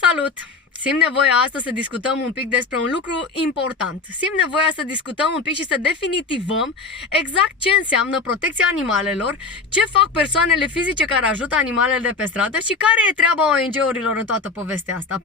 Salut! Simt nevoia asta să discutăm un pic despre un lucru important. Simt nevoia să discutăm un pic și să definitivăm exact ce înseamnă protecția animalelor, ce fac persoanele fizice care ajută animalele de pe stradă și care e treaba ONG-urilor în toată povestea asta.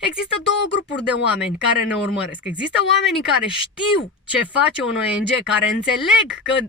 Există două grupuri de oameni care ne urmăresc. Există oamenii care știu ce face un ONG, care înțeleg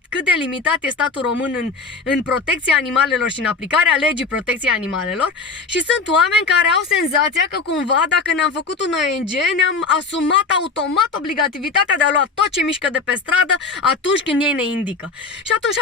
cât de limitat e statul român în protecția animalelor și în aplicarea legii protecției animalelor, și sunt oameni care au senzația că cumva dacă ne-am făcut un ONG, ne-am asumat automat obligativitatea de a lua tot ce mișcă de pe stradă atunci când ei ne indică. Și atunci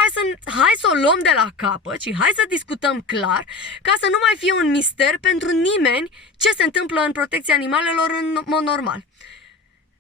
hai să o luăm de la capăt și hai să discutăm clar, ca să nu mai fie un mister pentru nimeni ce se întâmplă în protecția animalelor în mod normal.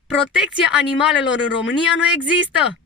Protecția animalelor în România nu există.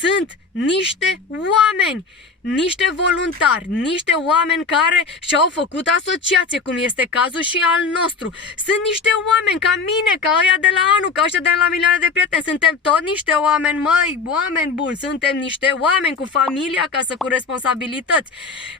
Sunt niște oameni, niște voluntari, niște oameni care și-au făcut asociație, cum este cazul și al nostru. Sunt niște oameni ca mine, ca ăia de la anul, ca ăștia de la Milioane de Prieteni. Suntem tot niște oameni, măi, oameni buni. Suntem niște oameni cu familie acasă, cu responsabilități,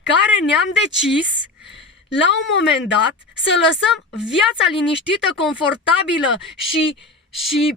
care ne-am decis la un moment dat să lăsăm viața liniștită, confortabilă și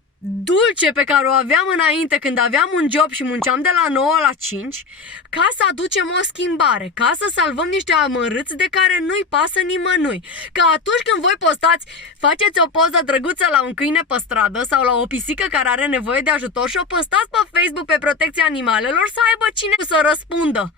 dulce pe care o aveam înainte, când aveam un job și munceam de la 9 la 5, ca să aducem o schimbare, ca să salvăm niște amărâți de care nu-i pasă nimănui. Că atunci când voi postați, faceți o poză drăguță la un câine pe stradă sau la o pisică care are nevoie de ajutor și o postați pe Facebook pe protecția animalelor, să aibă cine să răspundă.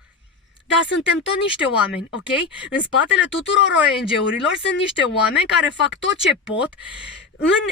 Dar suntem tot niște oameni, ok? În spatele tuturor ONG-urilor sunt niște oameni care fac tot ce pot în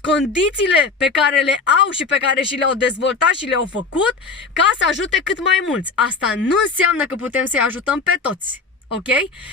condițiile pe care le au și pe care și le-au dezvoltat și le-au făcut ca să ajute cât mai mulți. Asta nu înseamnă că putem să-i ajutăm pe toți, ok?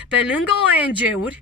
Pe lângă ONG-uri,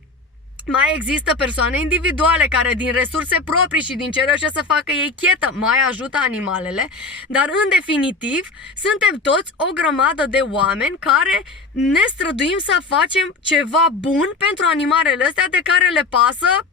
mai există persoane individuale care din resurse proprii și din ce reușesc să facă ei chetă mai ajută animalele, dar în definitiv suntem toți o grămadă de oameni care ne străduim să facem ceva bun pentru animalele astea de care le pasă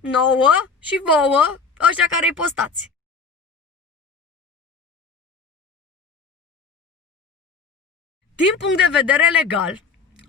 nouă și vouă, ăștia care îi postați. Din punct de vedere legal,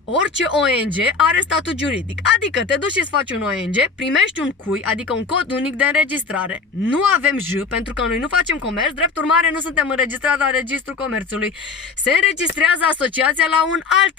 orice ONG are statut juridic, adică te duci și îți faci un ONG, primești un CUI, adică un cod unic de înregistrare. Nu avem J, pentru că noi nu facem comerț, drept urmare nu suntem înregistrați la Registrul Comerțului. Se înregistrează asociația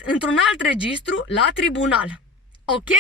într-un alt registru, la tribunal. Ok?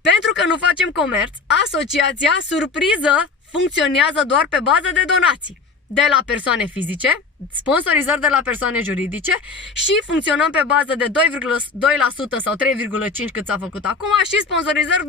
Pentru că nu facem comerț, asociația, surpriză, funcționează doar pe bază de donații de la persoane fizice, sponsorizări de la persoane juridice și funcționăm pe bază de 2,2% sau 3,5% cât s-a făcut acum și sponsorizări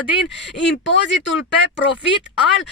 20% din impozitul pe profit al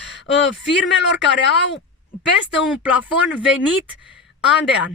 firmelor care au peste un plafon venit an de an.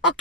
Ok?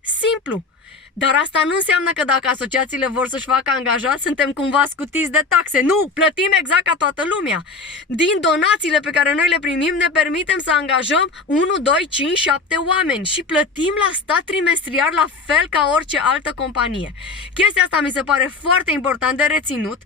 Simplu. Dar asta nu înseamnă că dacă asociațiile vor să-și facă angajați, suntem cumva scutiți de taxe. Nu! Plătim exact ca toată lumea. Din donațiile pe care noi le primim, ne permitem să angajăm 1, 2, 5, 7 oameni și plătim la stat trimestrial la fel ca orice altă companie. Chestia asta mi se pare foarte important de reținut,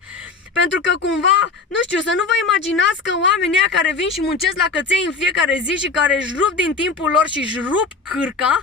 pentru că cumva, nu știu, să nu vă imaginați că oamenii ăia care vin și muncesc la căței în fiecare zi și care își rup din timpul lor și își rup cârca,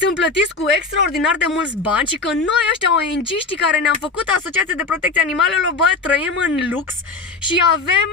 sunt plătiți cu extraordinar de mulți bani și că noi ăștia ONG-știi care ne-am făcut asociație de protecție animalelor, bă, trăim în lux și avem,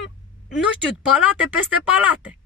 nu știu, palate peste palate.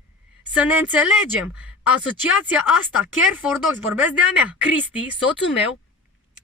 Să ne înțelegem, asociația asta, Care for Dogs, vorbesc de a mea, Cristi, soțul meu,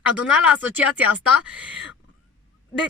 a donat la asociația asta,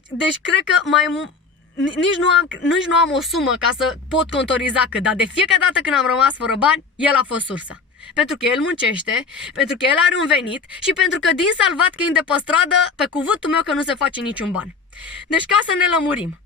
deci cred că nici nu am o sumă ca să pot contoriza cât, dar de fiecare dată când am rămas fără bani, el a fost sursa. Pentru că el muncește, pentru că el are un venit și pentru că din salvat câini de pe stradă, pe cuvântul meu că nu se face niciun ban. Deci ca să ne lămurim,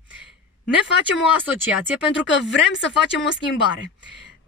ne facem o asociație pentru că vrem să facem o schimbare.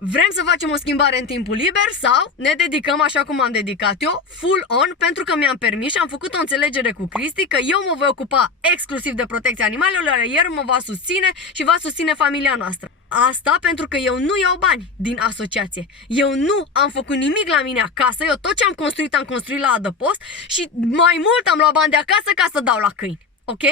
Vrem să facem o schimbare în timpul liber sau ne dedicăm așa cum am dedicat eu, full on, pentru că mi-am permis și am făcut o înțelegere cu Cristi că eu mă voi ocupa exclusiv de protecția animalelor, iar el mă va susține și va susține familia noastră. Asta pentru că eu nu iau bani din asociație. Eu nu am făcut nimic la mine acasă, eu tot ce am construit la adăpost și mai mult am luat bani de acasă ca să dau la câini. Ok?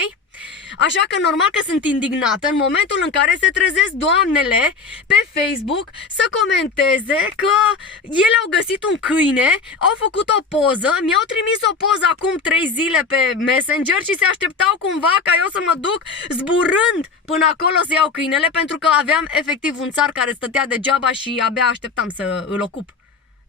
Așa că normal că sunt indignată în momentul în care se trezesc doamnele pe Facebook să comenteze că ele au găsit un câine, au făcut o poză, mi-au trimis o poză acum 3 zile pe Messenger și se așteptau cumva ca eu să mă duc zburând până acolo să iau câinele, pentru că aveam efectiv un țar care stătea degeaba și abia așteptam să îl ocup.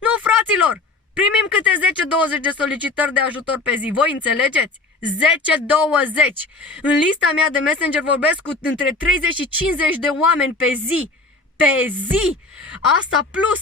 Nu, fraților! Primim câte 10-20 de solicitări de ajutor pe zi, voi înțelegeți? 10-20! În lista mea de Messenger vorbesc cu între 30 și 50 de oameni pe zi. Pe zi! Asta plus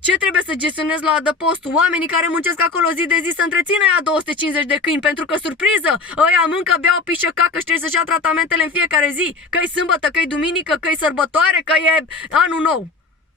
ce trebuie să gestionez la adăpost? Oamenii care muncesc acolo zi de zi să întrețină aia 250 de câini, pentru că, surpriză, ăia mâncă, beau, pișă, cacă și trebuie să-și ia tratamentele în fiecare zi. Că-i sâmbătă, că-i duminică, că-i sărbătoare, că e anul nou.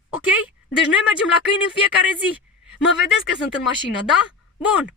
Ok? Deci noi mergem la câini în fiecare zi. Mă vedeți că sunt în mașină, da? Bun.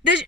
Deci,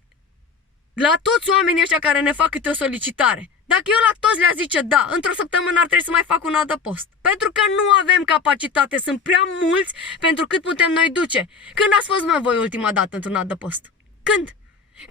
la toți oamenii ăștia care ne fac câte o solicitare, dacă eu la toți le-a zice da, într-o săptămână ar trebui să mai fac un adăpost. Pentru că nu avem capacitate, sunt prea mulți pentru cât putem noi duce. Când ați fost, mă, voi ultima dată într-un adăpost? Când?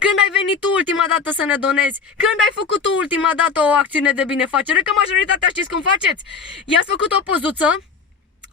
Când ai venit tu ultima dată să ne donezi? Când ai făcut tu ultima dată o acțiune de binefacere? Că majoritatea știți cum faceți. I-ați făcut o pozuță,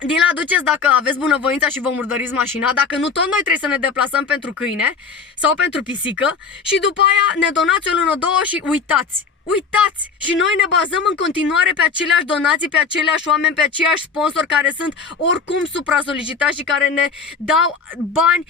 din aduceți dacă aveți bunăvoința și vă murdăriți mașina, dacă nu tot noi trebuie să ne deplasăm pentru câine sau pentru pisică și după aia ne donați o lună, două și uitați. Uitați! Și noi ne bazăm în continuare pe aceleași donații, pe aceleași oameni, pe aceiași sponsori care sunt oricum supra-solicitați și care ne dau bani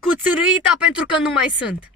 cu țârâita pentru că nu mai sunt.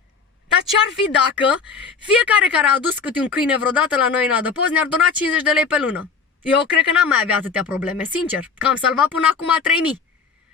Dar ce-ar fi dacă fiecare care a adus câte un câine vreodată la noi în adăpost ne-ar dona 50 de lei pe lună? Eu cred că n-am mai avea atâtea probleme, sincer. Că am salvat până acum 3000.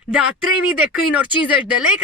De la 3000 de câini ori 50 de lei,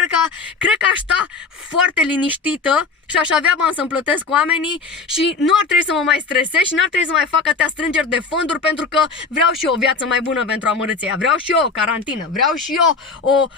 cred că aș sta foarte liniștită și aș avea bani să-mi plătesc oamenii și nu ar trebui să mă mai stresez și n-ar trebui să mai fac atâtea strângeri de fonduri, pentru că vreau și eu o viață mai bună pentru amărâția. Vreau și eu o carantină, vreau și eu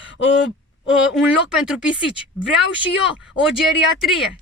un loc pentru pisici, vreau și eu o geriatrie.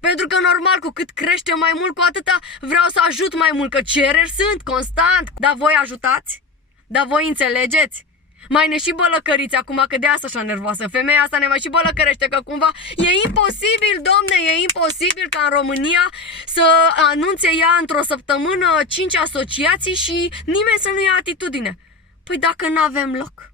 Pentru că normal, cu cât crește mai mult, cu atâta vreau să ajut mai mult, că cereri sunt constant. Dar voi ajutați? Dar voi înțelegeți? Mai ne și bălăcăriți acum, că de asta așa nervoasă. Femeia asta ne mai și bălăcărește, că cumva e imposibil, domne, e imposibil ca în România să anunțe ea într-o săptămână 5 asociații și nimeni să nu ia atitudine. Păi dacă nu avem loc,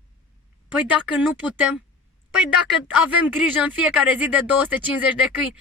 păi dacă nu putem, păi dacă avem grijă în fiecare zi de 250 de câini,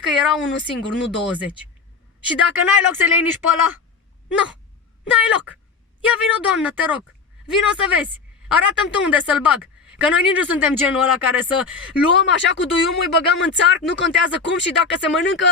că era unul singur, nu 20. Și dacă n-ai loc să le iei nici pe ăla, nu, n-ai loc. Ia vino, doamnă, te rog, vino să vezi. Arată-mi tu unde să-l bag. Că noi nici nu suntem genul ăla care să luăm așa cu duiumul, îi băgăm în țarc, nu contează cum și dacă se mănâncă,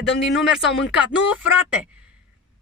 dăm din numeri sau mâncat. Nu, frate!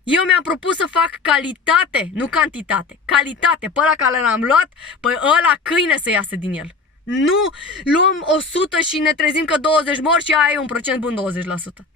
Eu mi-am propus să fac calitate, nu cantitate. Calitate, pe ăla care l-am luat, pe ăla câine să iasă din el. Nu luăm 100 și ne trezim că 20 mor și aia e un procent bun, 20%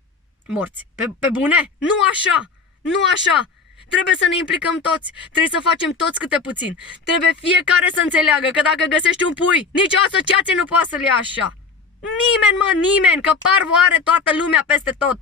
morți. Pe bune? Nu așa! Nu așa! Trebuie să ne implicăm toți, trebuie să facem toți câte puțin. Trebuie fiecare să înțeleagă că dacă găsești un pui, nicio asociație nu poate să-l ia așa. Nimeni, mă, nimeni, că parvo are toată lumea peste tot.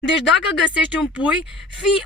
Deci dacă găsești un pui, fii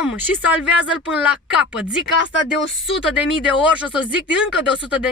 om și salvează-l până la capăt. Zic asta de 100.000 de ori și o să zic încă de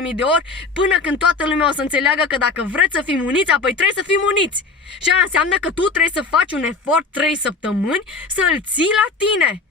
100.000 de ori până când toată lumea o să înțeleagă că dacă vreți să fim uniți, apoi trebuie să fim uniți. Și aia înseamnă că tu trebuie să faci un efort 3 săptămâni să-l ții la tine.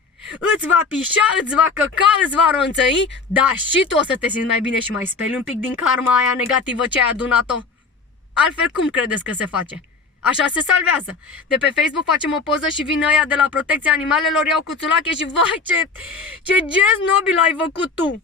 Îți va pișa, îți va căca, îți va ronțăi, dar și tu o să te simți mai bine și mai speli un pic din karma aia negativă ce ai adunat-o. Altfel cum credeți că se face? Așa se salvează. De pe Facebook facem o poză și vin ăia de la protecția animalelor, iau cuțulache și vai ce gest nobil ai făcut tu.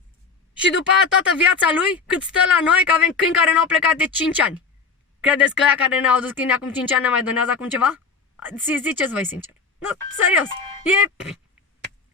Și după aia toată viața lui, cât stă la noi, că avem câini care n-au plecat de 5 ani. Credeți că ăia care ne-au adus câini acum 5 ani ne mai donează acum ceva? Ziceți voi sincer. Nu, serios.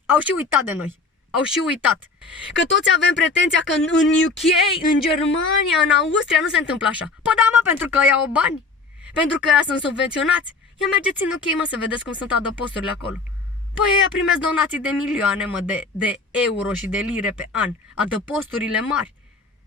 Au și uitat de noi. Au și uitat. Că toți avem pretenția că în UK, în Germania, în Austria nu se întâmplă așa. Păi da, mă, pentru că ăia au bani. Pentru că ăia sunt subvenționați. Ia mergeți în UK, mă, să vedeți cum sunt adăposturile acolo. Păi ăia primesc donații de milioane, mă, de euro și de lire pe an. Adăposturile mari.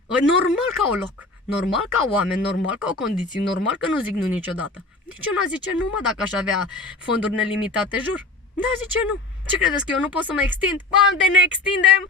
Normal că au loc. Normal că au oameni, normal că au condiții, normal că nu zic nu niciodată. Nici eu n-a zice nu, mă, dacă aș avea fonduri nelimitate, jur. N-a zice nu. Ce credeți că eu nu pot să mă extind? Bam, de ne extindem!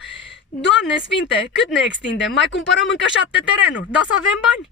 Doamne sfinte, cât ne extindem? Mai cumpărăm încă 7 terenuri, dar să avem bani.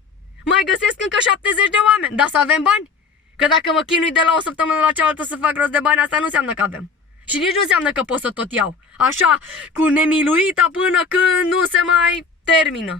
Mai găsesc încă 70 de oameni, dar să avem bani. Că dacă mă chinui de la o săptămână la cealaltă să fac rost de bani, asta nu înseamnă că avem. Și nici nu înseamnă că pot să tot iau. Așa, cu nemiluita până când nu se mai termină.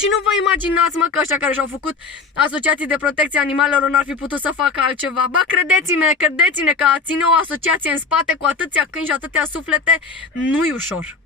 Și nu vă imaginați, mă, că ăștia care și-au făcut asociații de protecție animalelor n-ar fi putut să facă altceva. Ba, credeți-ne că a ține o asociație în spate cu atâția câini și atâtea suflete nu-i ușor.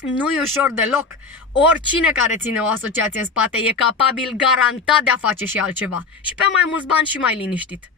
Nu-i ușor deloc. Oricine care ține o asociație în spate e capabil garantat de a face și altceva. Și pe mai mulți bani și mai liniștit.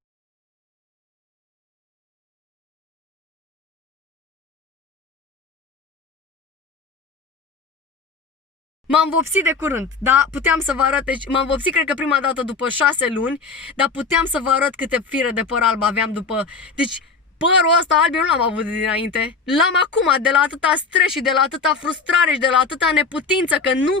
M-am vopsit de curând, da? Puteam să vă arăt, deci m-am vopsit cred că prima dată după 6 luni, dar puteam să vă arăt câte fire de păr alb aveam după... Deci părul ăsta alb eu nu l-am avut dinainte. L-am acum, de la atâta stres și de la atâta frustrare și de la atâta neputință, că nu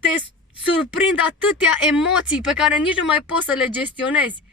te surprind atâtea emoții pe care nici nu mai poți să le gestionezi.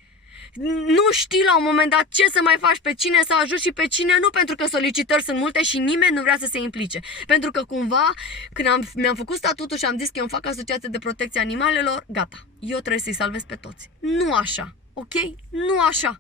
Nu știi la un moment dat ce să mai faci, pe cine să ajuți și pe cine nu, pentru că solicitări sunt multe și nimeni nu vrea să se implice. Pentru că cumva, când mi-am făcut statutul și am zis că eu îmi fac asociație de protecție animalelor, gata, eu trebuie să-i salvez pe toți. Nu așa, ok? Nu așa.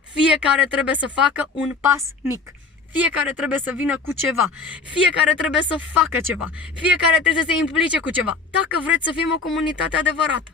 Fiecare trebuie să facă un pas mic. Fiecare trebuie să vină cu ceva. Fiecare trebuie să facă ceva. Fiecare trebuie să se implice cu ceva. Dacă vreți să fim o comunitate adevărată.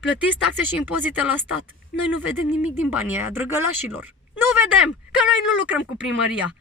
Plătiți taxe și impozite la stat. Noi nu vedem nimic din banii aia, drăgălașilor. Nu vedem, că noi nu lucrăm cu primăria.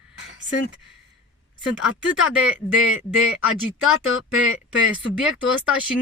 Sunt atâta de agitată pe subiectul ăsta și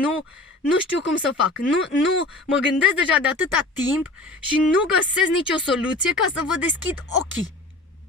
nu știu cum să fac. Nu mă gândesc deja de atâta timp și nu găsesc nicio soluție ca să vă deschid ochii.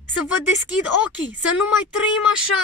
Să vă deschid ochii, să nu mai trăim așa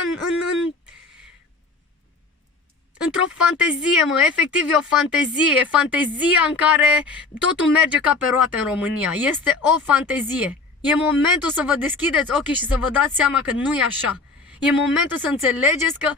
într-o fantezie, mă, efectiv e o fantezie, fantezia în care totul merge ca pe roate în România. Este o fantezie. E momentul să vă deschideți ochii și să vă dați seama că nu e așa. E momentul să înțelegeți că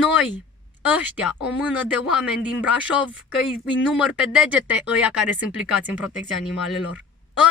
noi, ăștia, o mână de oameni din Brașov, că îi număr pe degete ăia care sunt implicați în protecția animalelor.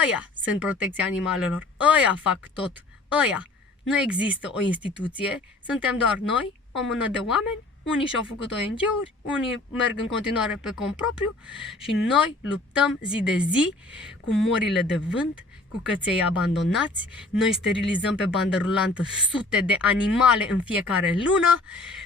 Ăia sunt protecția animalelor. Ăia fac tot. Ăia. Nu există o instituție. Suntem doar noi, o mână de oameni. Unii și-au făcut ONG-uri, unii merg în continuare pe cont propriu și noi luptăm zi de zi cu morile de vânt, cu căței abandonați. Noi sterilizăm pe bandă rulantă sute de animale în fiecare lună.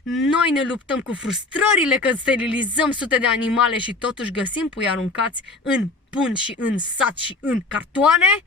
Noi ne luptăm cu frustrările că sterilizăm sute de animale și totuși găsim pui aruncați în pun și în sat și în cartoane.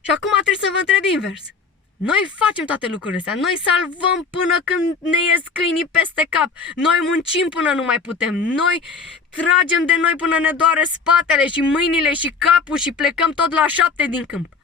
Și acum trebuie să vă întreb invers. Noi facem toate lucrurile astea, noi salvăm până când ne ies câinii peste cap, noi muncim până nu mai putem, noi tragem de noi până ne doare spatele și mâinile și capul și plecăm tot la 7 din câmp.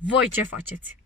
Voi ce faceți?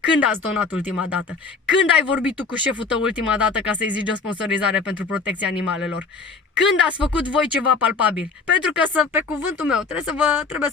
Când ați donat ultima dată? Când ai vorbit tu cu șeful tău ultima dată ca să-i zici o sponsorizare pentru protecția animalelor? Când ați făcut voi ceva palpabil? Pentru că, pe cuvântul meu, trebuie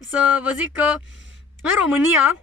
să vă zic că în România,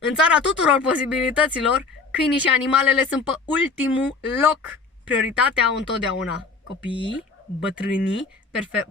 în țara tuturor posibilităților, câinii și animalele sunt pe ultimul loc. Prioritatea au întotdeauna copiii, bătrânii,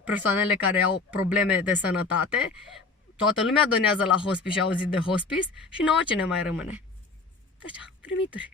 persoanele care au probleme de sănătate. Toată lumea donează la hospice și a auzit de hospice și nouă ce ne mai rămâne? Așa, trimituri.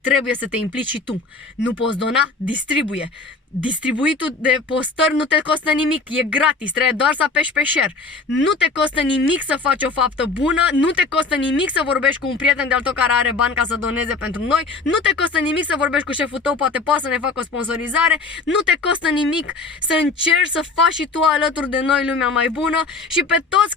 Trebuie să te implici și tu. Nu poți dona? Distribuie. Distribuitul de postări nu te costă nimic, e gratis, trebuie doar să apeși pe share. Nu te costă nimic să faci o faptă bună, nu te costă nimic să vorbești cu un prieten de-al tău care are bani ca să doneze pentru noi, nu te costă nimic să vorbești cu șeful tău, poate să ne facă o sponsorizare, nu te costă nimic să încerci să faci și tu alături de noi lumea mai bună și pe toți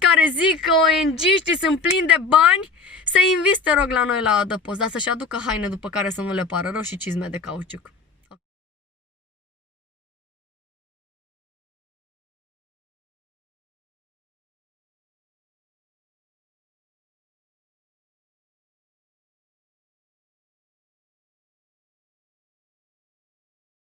care zic că ONG-știi sunt plini de bani, să invite, te rog, la noi la adăpost, dar să-și aducă haine după care să nu le pară rău și cizme de cauciuc.